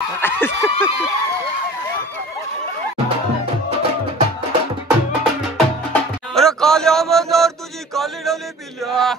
अरे काले आमदार तुझी काली डोली पिल्या.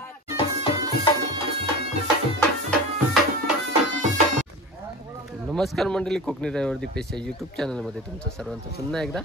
नमस्कार मंडळी, कोकणी ड्रायव्हर दीपेश या यूट्यूब चॅनलमध्ये तुमचं सर्वांचं पुन्हा एकदा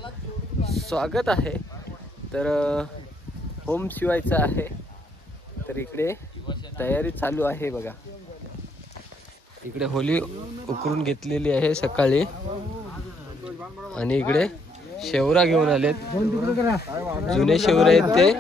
स्वागत आहे. तर होम शिवायचं आहे, तर इकडे तयारी चालू आहे बघा. इकडे होली उकरून घेतलेली आहे सकाळी आणि इकडे शेवरा घेऊन आलेत. जुने शेवरे आहेत ते.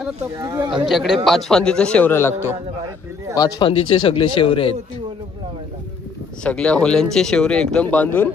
आमच्याकडे 5 फांदीचा शेवरा लागतो. 5 फांदीचे सगळे शेवरे आहेत. सगळ्या होल्यांचे शेवरे एकदम बांधून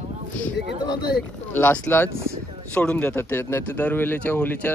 लास्टलाच सोडून देतात त्याच्यात, नाही तर दरवेळेच्या होलीच्या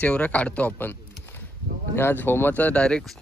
शेवरा काढतो आपण. आणि आज होमाचा डायरेक्ट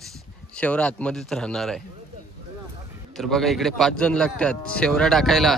शेवरा आतमध्येच राहणार आहे. तर बघा इकडे 5 जण लागतात शेवरा टाकायला.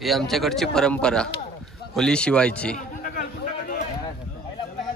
ही आमच्याकडची परंपरा होली शिवायची.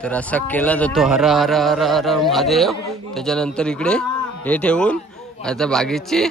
तर असा केला जातो. हर हर हर हर महादेव. त्याच्यानंतर इकडे हे ठेवून आता बागेची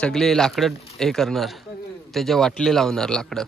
सगळे लाकडं हे करणार, त्याच्या वाटले लावणार लाकडं.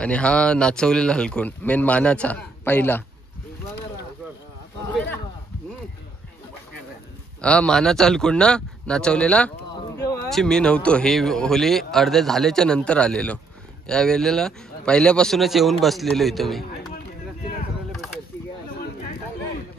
आणि हा नाचवलेला हलकुंड मेन मानाचा पहिला. हा मानाचा हलकुंड ना नाचवलेला. मी नव्हतो, हे होली अर्ध्या झाल्याच्या नंतर आलेलो. या वेळेला पहिल्यापासूनच येऊन बसलेलो इथं मी.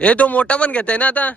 हे तो मोठा पण घेताय ना आता.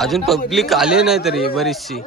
अजून पब्लिक आले नाही तरी बरीचशी.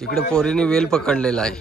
तिकडे पोरीने वेल पकडलेला आहे,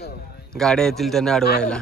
गाड्या येतील त्यांना अडवायला.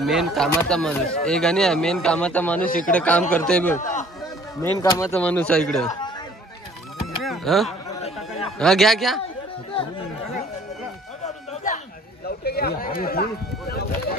मेन कामाचा माणूस एक आणि मेन कामाचा माणूस इकडे काम करतोय. मेन कामाचा माणूस आहे इकडे. हा घ्या घ्या.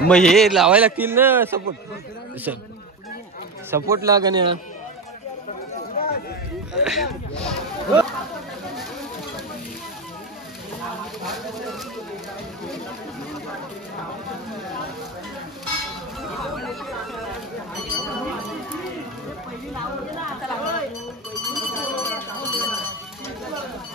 मग हे लावायला लागतील ना सपोर्ट. सपोर्ट लागा ना.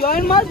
जॉईन मार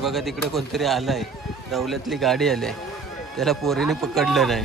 बघा तिकडे कोणतरी आलाय, दौलतली गाडी आली. त्याला पोरीने पकडलं नाही.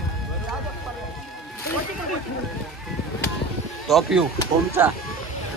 टॉप व्ह्यू होमचा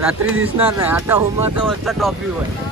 रात्री दिसणार नाही. आता होमाचा वरचा टॉप व्ह्यू आहे.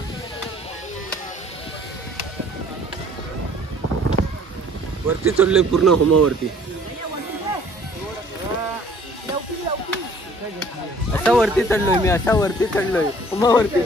वरती चढलोय पूर्ण होमावरती. अशा वरती चढलोय मी, अशा वरती चढलोय होमावरती.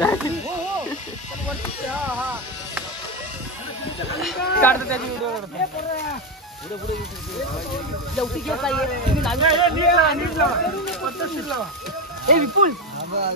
विपुल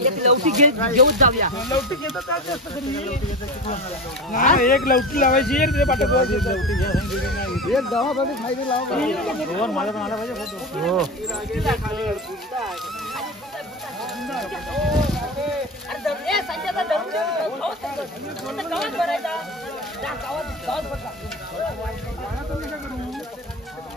एक लवटी घेऊन जाऊया. एक लवटी लावायची. एक दवाखाने खायला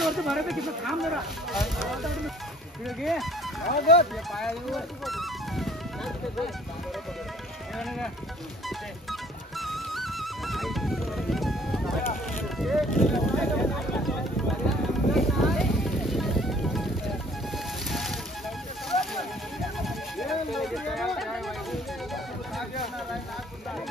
वरती भरायचं किती थांब जरा.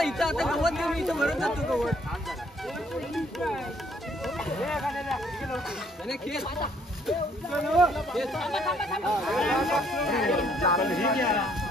इथं आता गवत घेऊन इथं भरत जातो गवत.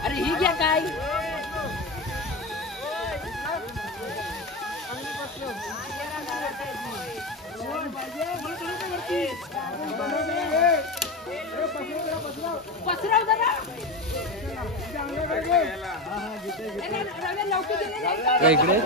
अरे ही घ्या काय इकडे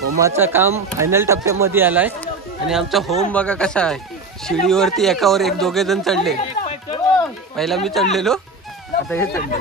होमाचं काम फायनल टप्प्यामध्ये आलाय आणि आमचा होम बघा कसा आहे. शिडीवरती एकावर एक दोघे जण चढले. पहिला मी चढलेलो, आता हे चढले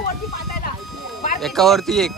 एकावरती एक.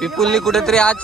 विपुलनी कुठेतरी आज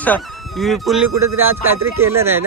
काहीतरी केलं नाही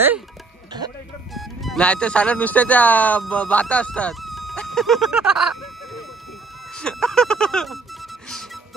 नाही तर साला नुसत्याच्या बाता असतात.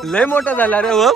लय मोठा झाला रे होम.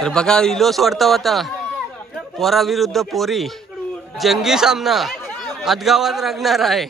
तर बघा इलो सोडता होता पोरा विरुद्ध पोरी जंगी सामना आदगावात रंगणार आहे.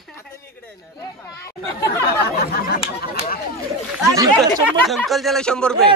जिंकल त्याला 100 रुपये.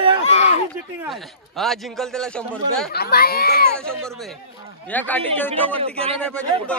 हा जिंकल त्याला 100 रुपये. जिंकल त्याला 100 रुपये. या काठीच्या वरती गेला नाही पाहिजे कुठं.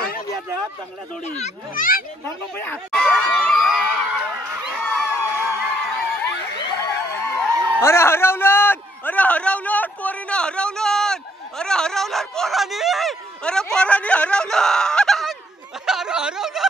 अरे हरवलं पोरीनं हरवलं. अरे हरवलं पोरानी. अरे पोरानी हरवलं. अरे हरवलं.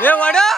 हे वडा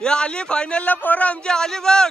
हे आली फायनलला पोरं आमची आली बघ.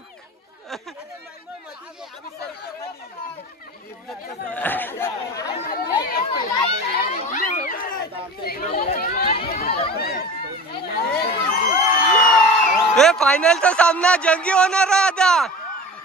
हे फायनलचा सामना जंगी होणार आहे आता.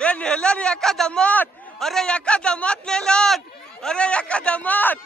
हे नेलन एका दमात. अरे एका दमात नेलन. अरे एका दमात.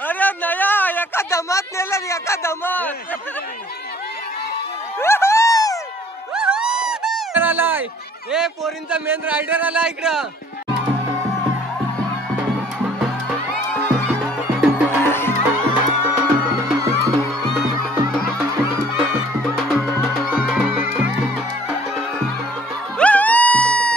अरे नया एका दमात नेलन. एका दमात आलाय. हे पोरींचा मेन रायडर आला इकडं.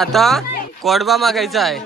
आता कोडबा मागायचा आहे.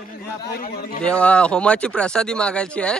देवा होमाची प्रसादी मागायची आहे.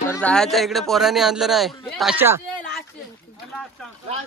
तर जायचं इकडे पोराने आणलं नाही. ताशा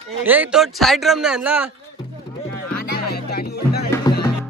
हे तो साईड ड्रम नाही आणला.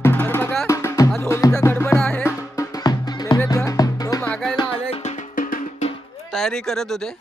तर बघा आज होलीचा गडबड आहे. नैवेद्य तो मागायला आले. तयारी करत होते.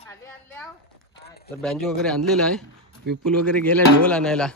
तर बँजो वगैरे आणलेला आहे. विपुल वगैरे गेला ढोल आणायला.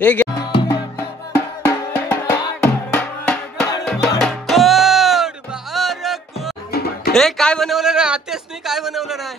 हे हे काय बनवलं नाही आतेसनी. काय बनवलं नाही.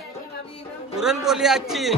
पुरणपोळी आजची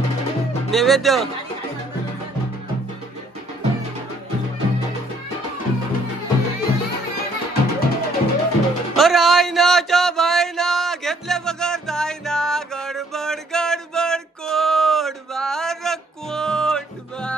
नैवेद्य. रायनाच्या बायना घेतले बगर जायना. गडबड गडबड कोड बार कोट बा.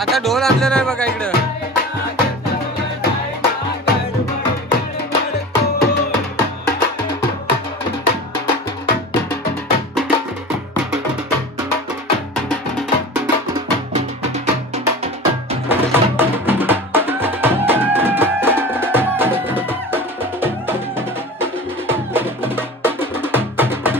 आता ढोल आणलं नाही बघा इकडं.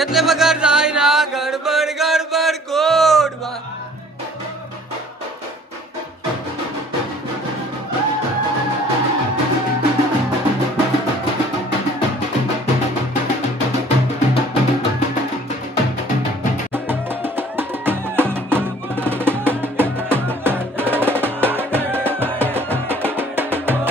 घेतले बगर जायना गडबड गडबड कोड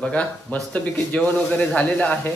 बघा मस्तपैकी जेवण वगैरे झालेलं आहे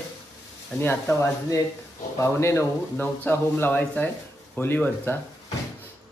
आणि आता वाजलेत 8:45. 9चा होम लावायचा आहे होलीवरचा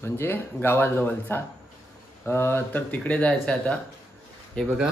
म्हणजे गावाजवळचा. तर तिकडे जायचं आहे आता. हे बघा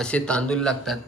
असे तांदूळ लागतात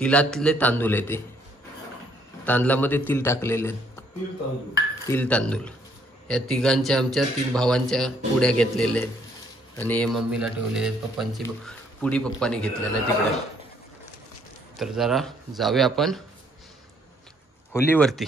तिलातले तांदूळ आहे ते. तांदळामध्ये तिल टाकलेले तिल तांदूळ. या तिघांच्या आमच्या 3 भावांच्या पुड्या घेतलेल्या आहेत आणि हे मम्मीला ठेवलेले आहेत. पप्पांची पुडी पप्पाने घेतलेला आहे तिकडे. तर जरा जाऊया आपण होलीवरती.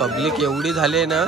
पब्लिक एवढी झाली ना.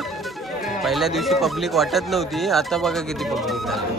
पहिल्या दिवशी पब्लिक वाटत नव्हती. आता बघा किती पब्लिक झाली.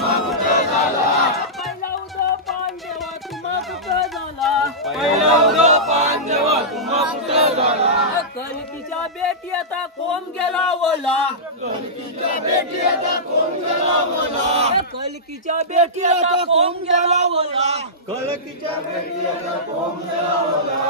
कलकीच्या बेटी आता कोण गेला बोला. कलकीच्या बेटी आता कोण गेला बोला. कलकीच्या बेटी आता कोण गेला बोला. कलकीच्या बेटी आता कोण गेला बोला.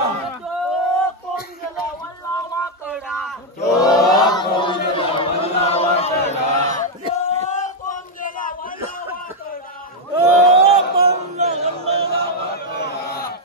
तो कोण गेला वल्ला वाकडा. तो कोण गेला वल्ला वाकडा. तो कोण गेला वल्ला वाकडा. तो कोण गेला वल्ला वाकडा.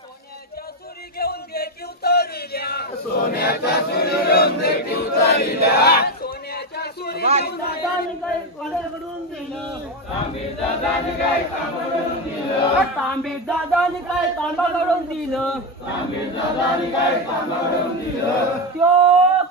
सोन्याच्या सुरी घेऊन देखी उतरिल्या. सोन्याच्या सुरी घेऊन देखी उतरिल्या. सोन्याच्या सुरी घेऊन दादानी काही कामाकडून दिलं. तांबे दादानी काही कामाकडून दिलं. तांबे दादानी काही कामाकडून दिलं. तांबे दादानी काही कामाकडून दिलं. त्यो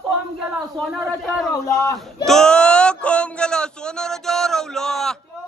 कोण गेला सोनाराच्या रवला. तो कोण गेला सोनाराच्या रवला. त्यो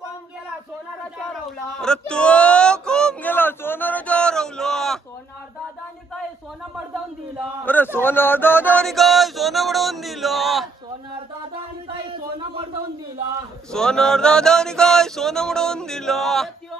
कोण गेला सोनाराच्या रवला. अरे तो कोण गेला सोनाराच्या रवला. सोनार दादानी काही सोनं मर्दवून दिला. अरे सोनार दादानी काय सोनं उडवून दिलं. सोनार दादानी काही सोनं मर्दवून दिला. सोनार दादानी काय सोनं उडवून दिलं. त्यो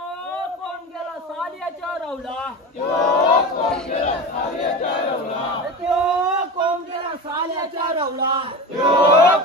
कोण गेला सालियाच्या रवला. त्यो कोण गेला सालियाच्या रवला. त्यो कोण गेला सालियाच्या रवला. त्यो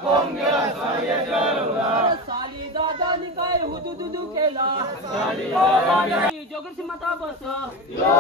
कोण गेला सालियाच्या रवला. साली दादानी काय हुदुदुदू केला. साली जोगरसी माता बस. त्यो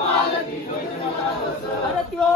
पालकी जोगरसी माता बस. अरे त्यो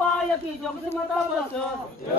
पालकी जोगरसी माता बस. त्यो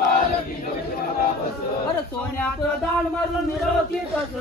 पालकी जोगरसी माता बस. अरे सोन्याचं दाण मारून मिरवती कस.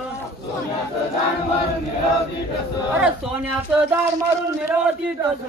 सोन्याचं दाण मारून मिरवती कस. अरे सोन्याचं दाण मारून मिरवती कस.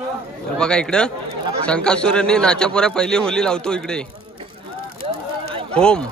तर बघा इकडं शंकासुरांनी नाचापोऱ्या पहिली होली लावतो इकडे. होम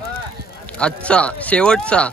आजचा शेवटचा.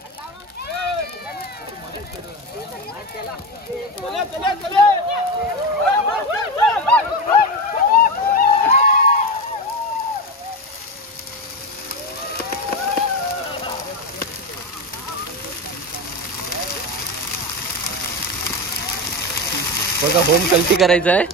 बघा होम कल्टी करायचा आहे.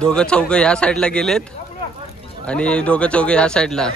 दोघं चौघ या साईडला गेलेत आणि दोघं चौघ या साईडला.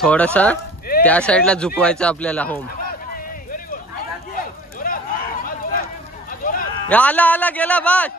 थोडासा त्या साईडला झुकवायचा आपल्याला होम. आला आला गेला बस.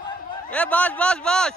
ए बस बस बस.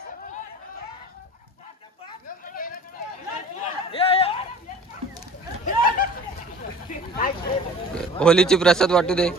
होलीची प्रसाद वाटू दे.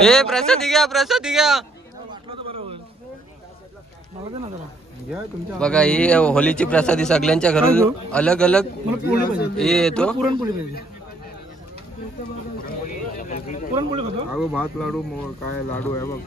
ए प्रसाद घ्या प्रसाद घ्या. बघा ही होलीची प्रसादी सगळ्यांच्या घरात अलग अलग हे येतो. पुरणपोळी भात लाडू काय लाडू आहे बघ.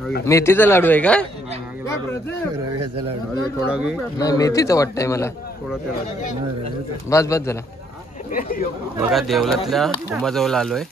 मेथीचा लाडू आहे का? थोडा घे. नाही मेथीचं वाटतंय मला. थोडा तेल. बस बस झाला. बघा देवलातल्या होमाजवळ आलोय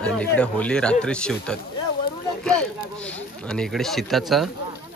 आणि इकडे होली रात्रीच शिवतात आणि इकडे शीताचा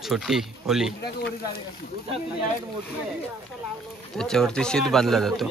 छोटी होली त्याच्यावरती शीत बांधला जातो.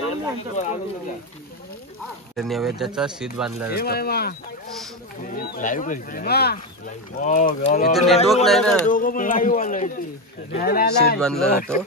नैवेद्याचा शीत बांधला जातो. इथे नेटवर्क नाही ना. शीत बांधला जातो.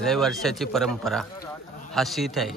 लय वर्षाची परंपरा हा शीत आहे.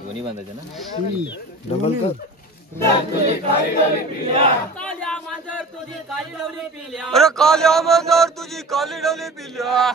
अरे काल्या मांजर तुझी काली डोली पिल्या.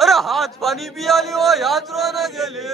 अरे हात पाणी पियाली हो ह्याच रोना गेली.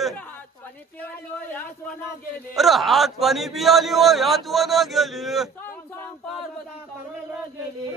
अरे हात पाणी पियाली हो ह्याच वना गेली.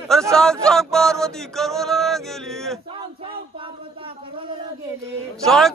अरे सांग सांग पार्वती करोना गेली. सांग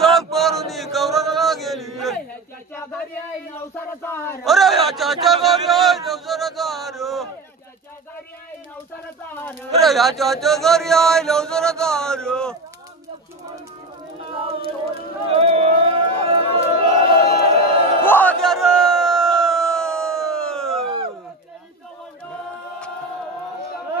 सांग पार्वती करोना गेली. अरे याच्या घरी आहे नवसाराचा हार. अरे याच्या घरी आहे नवसाराचा हार.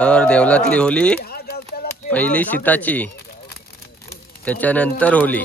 तर देवलातली होली पहिली शीताची, त्याच्यानंतर होली.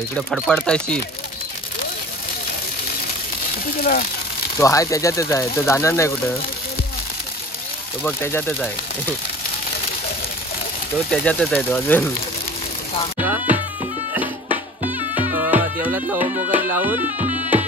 इकडे फडफडताय शीत. तो हाय त्याच्यातच आहे. तो जाणार नाही कुठं. तो बघ त्याच्यातच आहे. तो त्याच्यातच आहे. तो अजून देवलातला होम वगैरे लावून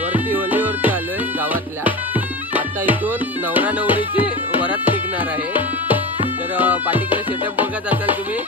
वरती होलीवरती आलोय गावातल्या. आता इथून नवरा नवरीची वरात निघणार आहे. तर पाठीकडे सेटअप बघत असाल तुम्ही.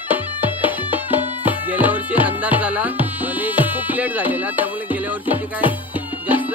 गेल्या वर्षी अंधार झाला आणि खूप लेट झालेला, त्यामुळे गेल्या वर्षीची काय जास्त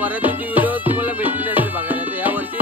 वरातीची व्हिडिओ तुम्हाला भेटली नसेल बघायला. तर या वर्षी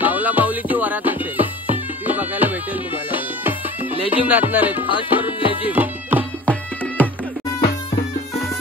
बावला बावलीची वरात असेल ती बघायला भेटेल तुम्हाला. लेझिम नाचणार आहेत, खास करून लेझिम.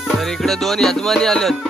तर इकडे दोन यजमानी आलेत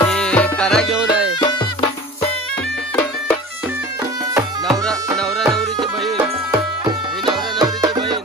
आणि करा घेऊन आहे. नवरा नवरीची बहीण, ही नवरा नवरीची बहीण,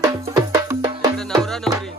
इकडे नवरा नवरी.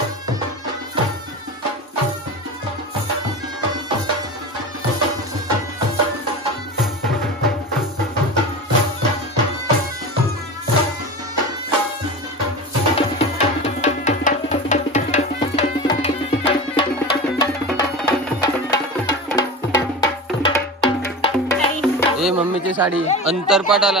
मम्मीची साडी अंतरपाटाला.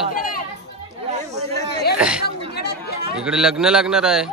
इकडे लग्न लागणार आहे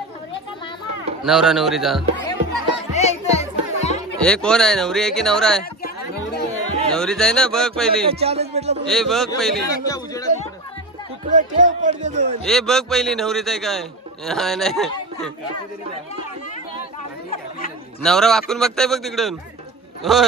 नवरा नवरीचा. हे कोण आहे, नवरी आहे की नवरा आहे? नवरीच आहे ना. बघ पहिली, हे बघ पहिली, हे बघ पहिली नवरीच आहे काय? नाही, नवरा वाकून बघताय बघ तिकडून. हो,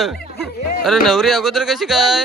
अरे नवरी अगोदर कशी काय?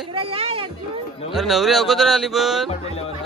अरे नवरी अगोदर आली पण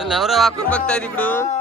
नवरा वाकून बघताय तिकडून.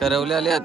करवले आल्यात.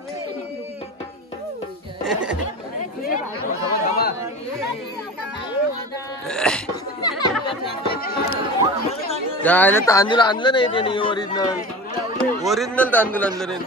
जायला तांदूळ आणलं नाही त्याने. ओरिजिनल तांदूळ आणलं नाही.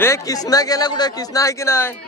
हे किसना गेला कुठे? किसना आहे की नाही?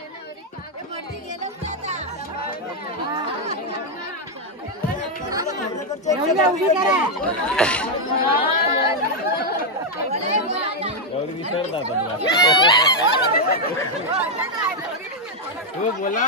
बोला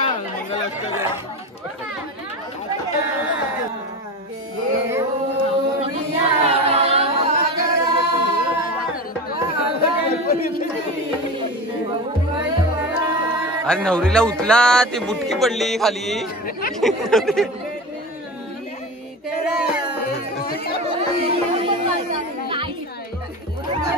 अरे नवरीला उचला, ती बुटकी पडली खाली.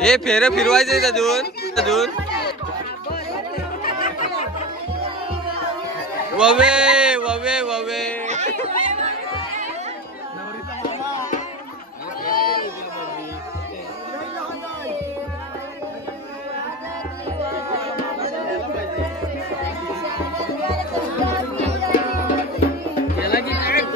हे फेर फिरवायचे अजून अजून. ववे ववे ववे.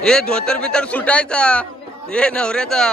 हे धोतर बितर सुटायचा, हे नवऱ्याचा.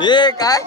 हे काय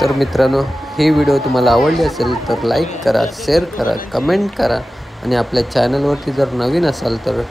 तर मित्रांनो, ही व्हिडिओ तुम्हाला आवडली असेल तर लाईक करा, शेअर करा, कमेंट करा आणि आपल्या चॅनलवरती जर नवीन असाल तर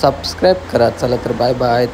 सबस्क्राईब करा. चला तर बाय बाय.